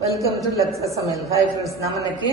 Welcome to லக்ஸா சமையல். Hi friends, நம்ம இன்னைக்கு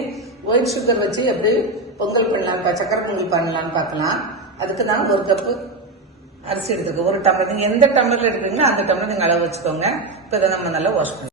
ஒயிட் சுகர் வச்சு எப்படி பொங்கல் பண்ணலாம், சக்கரை பொங்கல் பண்ணலாம்னு பார்க்கலாம். அதுக்கு தான் ஒரு கப்பு அரிசி எடுத்துக்கோ. ஒரு டம்ளர், நீங்க எந்த டம்ளர்ல எடுக்கிறீங்களோ அந்த டம்ளர் நீங்க அளவு வச்சுக்கோங்க. இப்போ இதை நம்ம நல்லா வாஷ் பண்ணி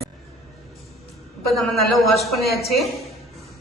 பண்ணியாச்சு.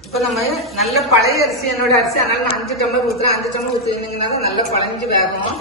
இப்போ நம்ம நல்ல பழைய அரிசி, என்னோட அரிசி, அதனால நான் 5 டம்ளர் ஊத்துறேன். 5 டம்ளர் ஊற்றினீங்கன்னா தான் நல்லா பழைஞ்சு வேகும்.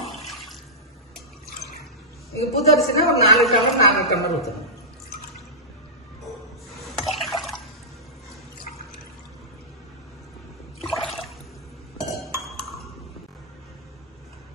நீங்க புது அரிசினா ஒரு 4 டம்ளர் ஊற்றணும்.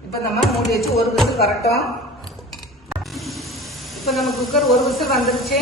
இப்ப நம்ம மூடி வச்சு ஒரு விசில் வரட்டும். இப்ப நம்ம குக்கர் ஒரு விசில் வந்துருச்சு.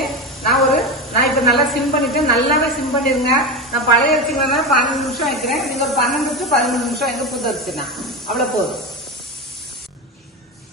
நான் இப்ப நல்லா சிம் பண்ணிட்டு, நல்லாவே சிம் பண்ணிருங்க. நான் பழைய அரிசி 15 நிமிஷம் வைக்கிறேன். நீங்க ஒரு 12 to 15 நிமிஷம் எங்க புது அரிசினா அவ்வளவு போதும்.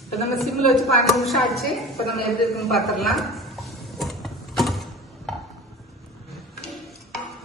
இப்ப நம்ம சிம்ல வச்சு 15 நிமிஷம் ஆச்சு. இப்ப நம்ம எப்படி இருக்குன்னு பாத்திரலாம்.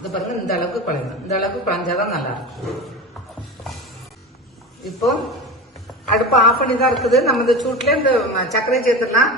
இது பாருங்க, இந்த அளவுக்கு குழையணும். இந்த அளவுக்கு குழஞ்சாதான் நல்லா இருக்கும். இப்போ அடுப்பு ஆஃப் பண்ணி தான் இருக்குது. நம்ம இந்த சூட்ல இந்த சர்க்கரை சேர்த்துடலாம்.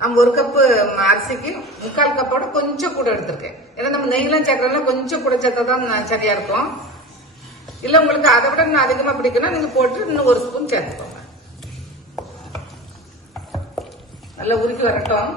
நம்ம ஒரு கப்பு அரிசிக்கு 3/4 கப்போட கொஞ்சம் கூட எடுத்திருக்கேன். ஏன்னா நம்ம நெய்லாம் சர்க்கரை கொஞ்சம் கூட சேர்த்தா தான் சரியா இருக்கும். இல்ல உங்களுக்கு அதை விட இன்னும் அதிகமா பிடிக்கணும், நீங்க போட்டு இன்னும் 1 ஸ்பூன் சேர்த்துக்கோங்க. நல்லா உருக்கி வரட்டும்.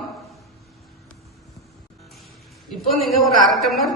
இப்போ நீங்க ஒரு 1/2 டம்ளர்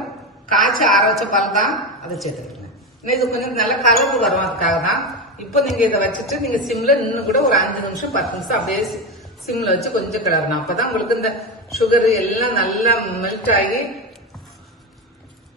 காய்ச்சி ஆற வச்ச பால் தான் அதை சேர்த்துக்கணும். இது கொஞ்சம் நல்ல கலர் வரும், அதுக்காக தான். இப்போ நீங்க இதை வச்சுட்டு நீங்க சிம்ல இன்னும் கூட ஒரு 5 நிமிஷம் 10 நிமிஷம் அப்படியே சிம்ல வச்சு கொஞ்சம் கிளறணும். அப்பதான் உங்களுக்கு இந்த சுகர் எல்லாம் நல்லா மெல்ட் ஆகி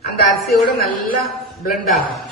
அந்த அரிசியோட நல்லா பிளெண்ட் ஆகும்.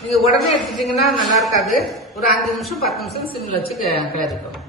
நீங்க உடனே எடுத்துட்டீங்கன்னா நல்லா இருக்காது. ஒரு 5 நிமிஷம் 10 நிமிஷம் சிம்ல வச்சு கிளறிக்கணும்.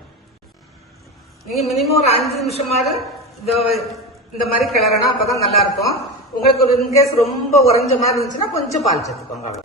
நீங்க மினிமம் ஒரு 5 நிமிஷமாவது இந்த மாதிரி கிளறணும், அப்பதான் நல்லா இருக்கும். உங்களுக்கு ஒரு இன்கேஸ் ரொம்ப உறைஞ்ச மாதிரி இருந்துச்சுன்னா கொஞ்சம் பால் சேர்த்துக்கோங்க.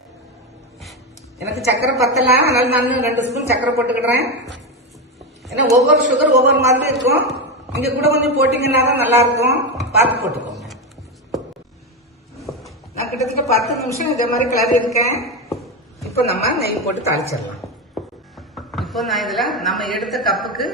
எனக்கு சக்கரை பத்தல, அதனால நான் 2 ஸ்பூன் சக்கரை போட்டுக்கிறேன். ஏன்னா ஒவ்வொரு சுகர் ஒவ்வொரு மாதிரி இருக்கும். நீங்க கூட கொஞ்சம் போட்டீங்கன்னா தான் நல்லா இருக்கும். பார்த்து போட்டுக்கோங்க. நான் கிட்டத்தட்ட 10 நிமிஷம் இதே மாதிரி கிளறி இருக்கேன். இப்போ நம்ம நெய் போட்டு தாளிச்சிடலாம். இப்போ நான் இதுல நம்ம எடுத்த கப்புக்கு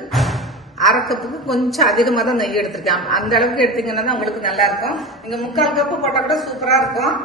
1/2 கப்புக்கு கொஞ்சம் அதிகமா தான் நெய் எடுத்திருக்கேன். அந்த அளவுக்கு எடுத்தீங்கன்னா தான் உங்களுக்கு நல்லா இருக்கும். நீங்க 3/4 கப்பு போட்டா கூட சூப்பரா இருக்கும்.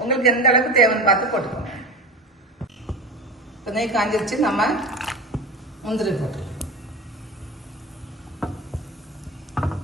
உங்களுக்கு எந்த அளவுக்கு தேவைன்னு பார்த்து போட்டுக்கோங்க. இப்போ நெய் காஞ்சிருச்சு. நம்ம முந்திரி போட்டுக்கலாம்.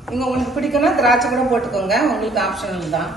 நீங்க உங்களுக்கு பிடிக்கணும் திராட்சை கூட போட்டுக்கோங்க, உங்களுக்கு ஆப்ஷனல் தான்.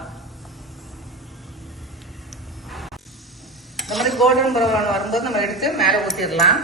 இந்த மாதிரி கோல்டன் ப்ரௌன் வரும்போது நம்ம எடுத்து மேலே ஊற்றிடலாம்.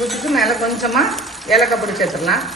ஊற்றிட்டு மேலே கொஞ்சமா ஏலக்காய் பொடி சேர்த்துடலாம்.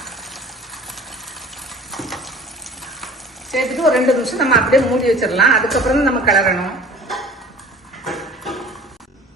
சேர்த்துட்டு ஒரு 2 நிமிஷம் நம்ம அப்படியே மூடி வச்சிடலாம். அதுக்கப்புறம் தான் நம்ம கிளறணும்.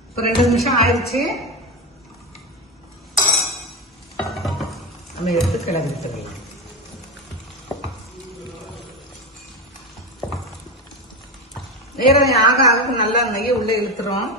இப்போ 2 நிமிஷம் ஆயிடுச்சு. நம்ம எடுத்து கிளறி வச்சிடலாம். நேரம் ஆக ஆக நல்லா நெய்யை உள்ள இழுத்துரும்.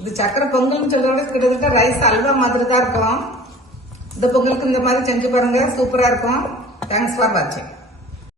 இது சக்கரை பொங்கல்னு சொல்றத கிட்டத்தட்ட ரைஸ் அல்வா மாதிரி தான் இருக்கும். இந்த பொங்கலுக்கு இந்த மாதிரி செஞ்சு பாருங்க, சூப்பரா இருக்கும். தேங்க்ஸ் ஃபார் வாட்சிங்.